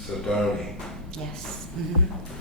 Sydonie. Yes.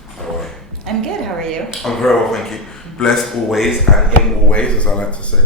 How are you? I'm good. How are you? I'm very well, thank you. Blessed always and in all ways, as I like to say.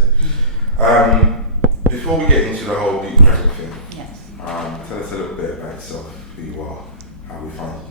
Before we get into the whole beauty pageant thing, Yes. tell us a little bit about yourself, who you are, how we find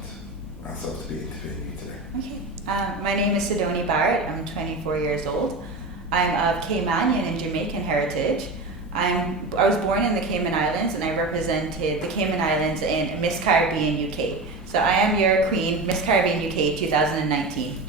ourselves to be interviewing you today. Okay. My name is Sydonie Barrett. I'm 24 years old. I'm of Caymanian and Jamaican heritage. I was born in the Cayman Islands, and I represented the Cayman Islands in Miss Caribbean UK. So I am your queen, Miss Caribbean UK 2019.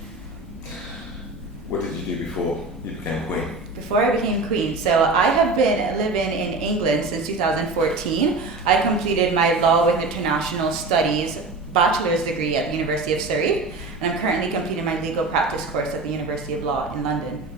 What did you do before you became queen? Before I became queen, so I have been living in England since 2014. I completed my Law with International Studies bachelor's degree at the University of Surrey, and I'm currently completing my legal practice course at the University of Law in London.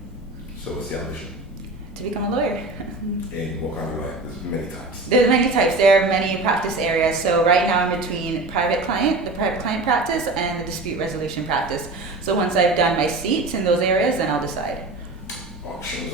So what's the ambition? To become a lawyer. In what kind of way? There's many types. There's many types. There are many practice areas. So right now I'm between the private client practice, and the dispute resolution practice. So once I've done my seats in those areas, then I'll decide. Options.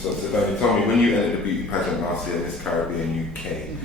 So Sydonie, tell me, when you entered the beauty pageant last year, Miss Caribbean UK,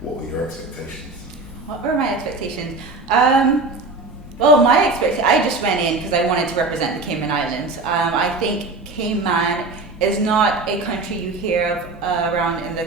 what were your expectations? What were my expectations? I just went in because I wanted to represent the Cayman Islands. I think Cayman is not a country you hear of around in the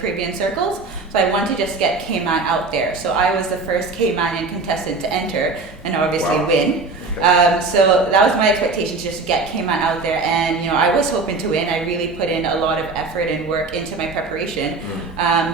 Caribbean circles. So I wanted to just get Cayman out there. So I was the first Caymanian contestant to enter and obviously win. So that was my expectation, to just get Cayman out there. And I was hoping to win. I really put in a lot of effort and work into my preparation.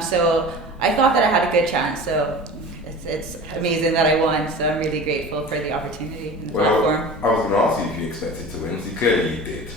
So I thought that I had a good chance. So it's amazing that I won. So I'm really grateful for the opportunity and the platform. I was going to ask you if you expected to win. So clearly you did.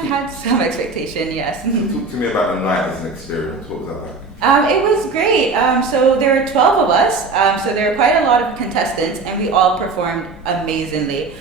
I had some expectation, yes. Talk to me about the night as an experience. What was that like? It was great. So there were 12 of us. So there were quite a lot of contestants, and we all performed amazingly.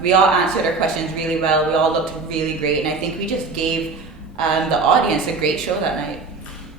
We all answered our questions really well. We all looked really great, and I think we just gave the audience a great show that night.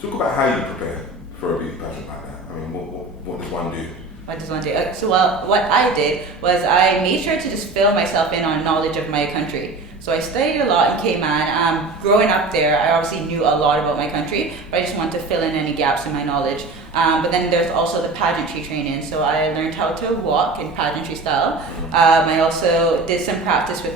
Talk about how you prepare for a beauty pageant like that. I mean, what does one do? What does one do? What I did was I made sure to just fill myself in on knowledge of my country. So I studied a lot in Cayman. Growing up there, I obviously knew a lot about my country, but I just wanted to fill in any gaps in my knowledge. But then there's also the pageantry training. So I learned how to walk in pageantry style. I also did some practice with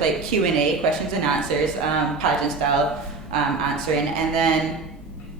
like Q&A, questions and answers, pageant style answering. And then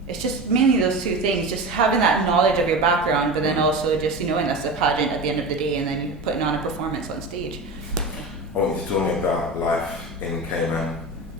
it's just mainly those two things, just having that knowledge of your background, but then also just knowing that's a pageant at the end of the day, and then you're putting on a performance on stage. I want you to tell me about life in Cayman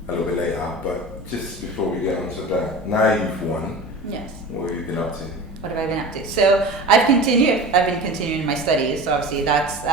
a little bit later, but just before we get onto that, now you've won. Yes. What have you been up to? What have I been up to? So I've been continuing my studies, so obviously that's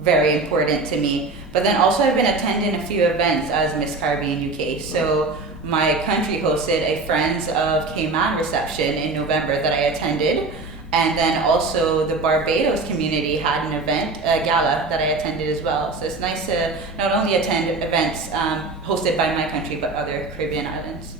very important to me. But then also I've been attending a few events as Miss Caribbean UK. So my country hosted a Friends of Cayman reception in November that I attended. And then also the Barbados community had an event, a gala that I attended as well. So it's nice to not only attend events hosted by my country, but other Caribbean islands.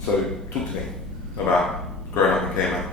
So talk to me about growing up in Cayman.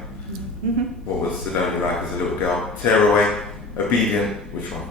Mm-hmm. What was Sydonie like as a little girl? Tearaway, obedient, which one?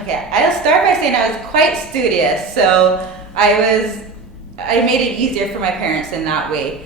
Okay, I'll start by saying I was quite studious. So I made it easier for my parents in that way.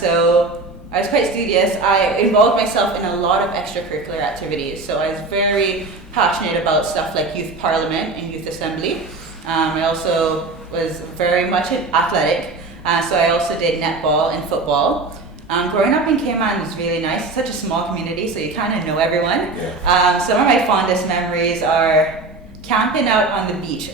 So I was quite studious. I involved myself in a lot of extracurricular activities. So I was very passionate about stuff like youth parliament and youth assembly. I also was very much athletic. So I also did netball and football. Growing up in Cayman was really nice. It's such a small community, so you kind of know everyone. Yeah. Some of my fondest memories are camping out on the beach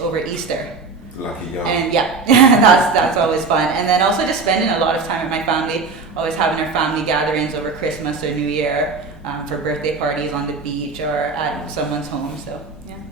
over Easter. Lucky girl. And yeah, that's always fun. And then also just spending a lot of time with my family, always having our family gatherings over Christmas or New Year, for birthday parties on the beach or at someone's home. So yeah.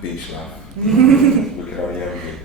Beach life. We can only envy.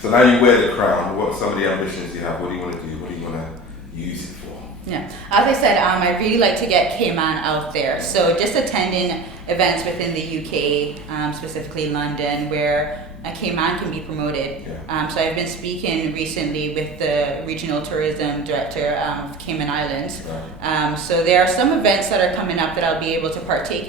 So now you wear the crown. What are some of the ambitions you have? What do you want to do? What do you want to use it for? Yeah, as I said, I really like to get Cayman out there. So just attending events within the UK, specifically London, where Cayman can be promoted. Yeah. So I've been speaking recently with the regional tourism director of Cayman Islands. Right. So there are some events that are coming up that I'll be able to partake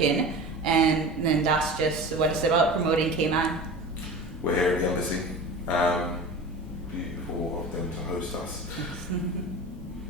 in, and then that's just what it's about, promoting Cayman. We're here at the embassy. Beautiful of them to host us.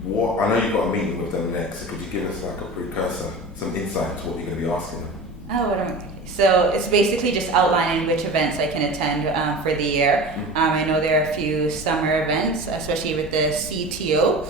What I know you've got a meeting with them next. So could you give us like a precursor, some insight to what you're going to be asking them? So it's basically just outlining which events I can attend for the year. I know there are a few summer events, especially with the CTO.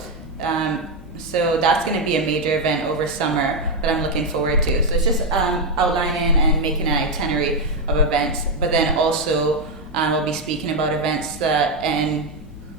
So that's going to be a major event over summer that I'm looking forward to. So it's just outlining and making an itinerary of events. But then also we'll be speaking about events that and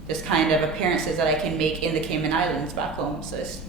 just kind of appearances that I can make in the Cayman Islands back home. So it's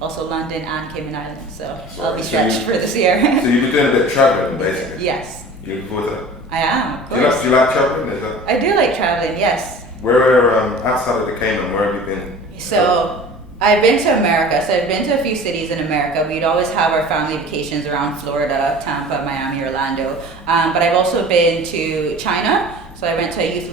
also London and Cayman Islands. So I'll be stretched for this year. So you've been doing a bit of traveling, basically. Yes. You looking forward to that? I am, of course. Do you like traveling? Is that? I do like traveling, yes. Where outside of the Cayman, where have you been? So I've been to America. So I've been to a few cities in America. We'd always have our family vacations around Florida, Tampa, Miami, Orlando. But I've also been to China. So I went to a youth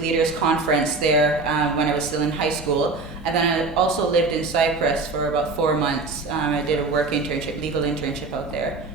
leaders conference there when I was still in high school. And then I also lived in Cyprus for about 4 months. I did a work internship, legal internship out there.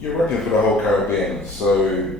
You're working for the whole Caribbean, so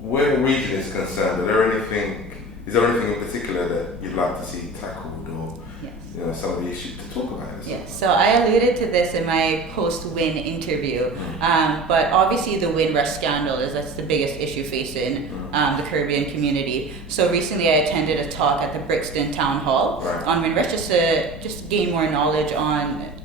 where the region is concerned, is there anything in particular that you'd like to see tackled, or Yes. some of the issues to talk about? Yes, so I alluded to this in my post-win interview, but obviously the Windrush scandal that's the biggest issue facing the Caribbean community. So recently I attended a talk at the Brixton Town Hall on Windrush just to gain more knowledge on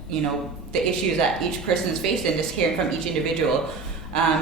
the issues that each person is facing, just hearing from each individual.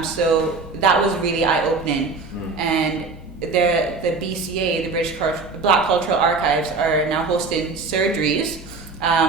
So that was really eye-opening, and the BCA, the British Black Cultural Archives, are now hosting surgeries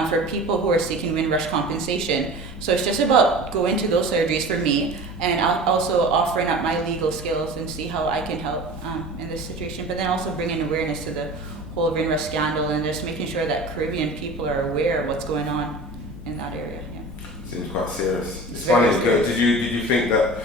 for people who are seeking Windrush compensation. So it's just about going to those surgeries for me, and also offering up my legal skills and see how I can help in this situation. But then also bringing awareness to the whole Windrush scandal and just making sure that Caribbean people are aware of what's going on in that area. Yeah. Seems quite serious. It's funny. Did you think that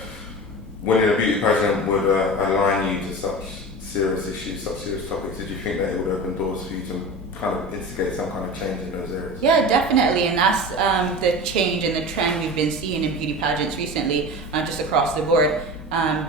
winning a beauty pageant would align you to such serious issues, such serious topics? Did you think that it would open doors for you to kind of instigate some kind of change in those areas? Yeah, definitely, and that's the change and the trend we've been seeing in beauty pageants recently, just across the board.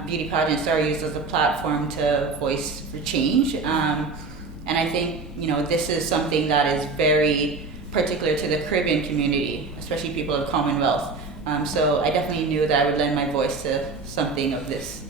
Beauty pageants are used as a platform to voice for change, and I think this is something that is very particular to the Caribbean community, especially people of Commonwealth. So I definitely knew that I would lend my voice to something of this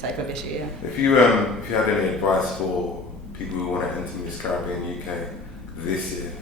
type of issue. Yeah. If you had any advice for people who want to enter Miss Caribbean UK this year,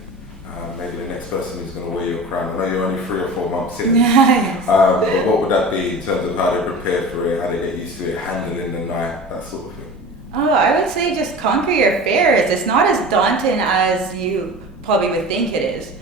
maybe the next person who's going to wear your crown. I know you're only 3 or 4 months in. Yes. But what would that be in terms of how they prepare for it, how they get used to it, handling the night, that sort of thing? Oh, I would say just conquer your fears. It's not as daunting as you probably would think it is.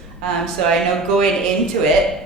So I know going into it,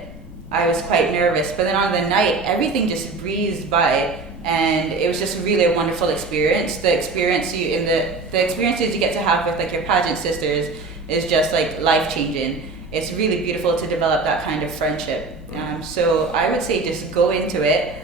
I was quite nervous, but then on the night, everything just breezed by, and it was just really a wonderful experience. The experiences you get to have with like your pageant sisters is just like life changing. It's really beautiful to develop that kind of friendship. So I would say just go into it.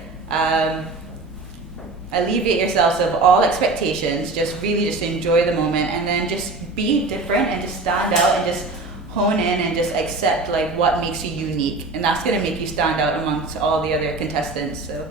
Alleviate yourselves of all expectations, just enjoy the moment, and then just be different and just stand out and just hone in and just accept like what makes you unique, and that's going to make you stand out amongst all the other contestants. So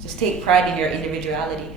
just take pride in your individuality.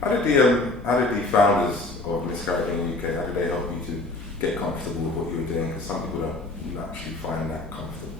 How did the founders of Miss Caribbean UK, how did they help you to get comfortable with what you were doing? Because some people don't actually find that comfortable.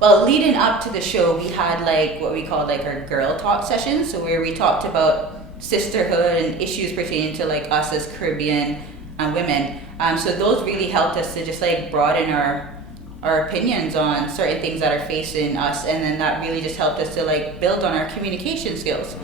Well, leading up to the show, we had like what we called like our girl talk sessions, so where we talked about sisterhood and issues pertaining to like us as Caribbean women. So those really helped us to just like broaden our opinions on certain things that are facing us, and then that really just helped us to like build on our communication skills.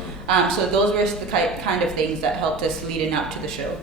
So those were the kind of things that helped us leading up to the show.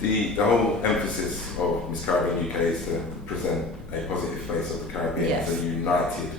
The whole emphasis of Miss Caribbean UK is to present a positive face of the Caribbean as a united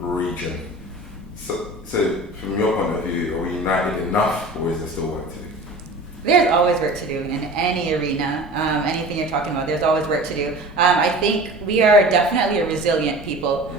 region. So from your point of view, are we united enough, or is there still work to do? There's always work to do in any arena, anything you're talking about, there's always work to do. I think we are definitely a resilient people.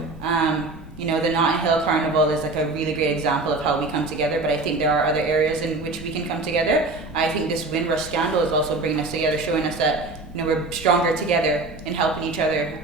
The Notting Hill Carnival is like a really great example of how we come together, but I think there are other areas in which we can come together. I think this Windrush scandal is also bringing us together, showing us that we're stronger together in helping each other.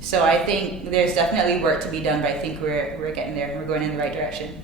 So I think there's definitely work to be done, but I think we're getting there. We're going in the right direction.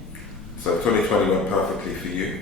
So 2020 went perfectly for you?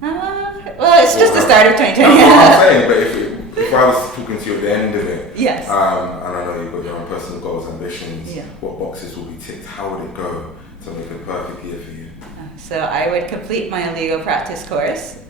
Well, it's just the start of 2020. That's what I'm saying, but if I was talking to you at the end of it, yes, and I know you've got your own personal goals, ambitions, yeah. what boxes will be ticked? How would it go to make a perfect year for you? So I would complete my legal practice course.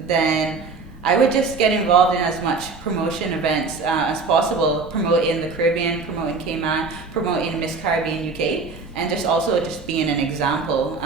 Then I would just get involved in as much promotion events as possible, promoting the Caribbean, promoting Cayman, promoting Miss Caribbean UK, and just also just being an example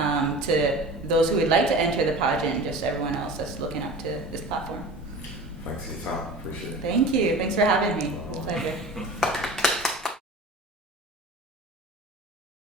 to those who would like to enter the pageant and just everyone else that's looking up to this platform. Thanks for your time. Appreciate it. Thank you. Thanks for having me. Pleasure.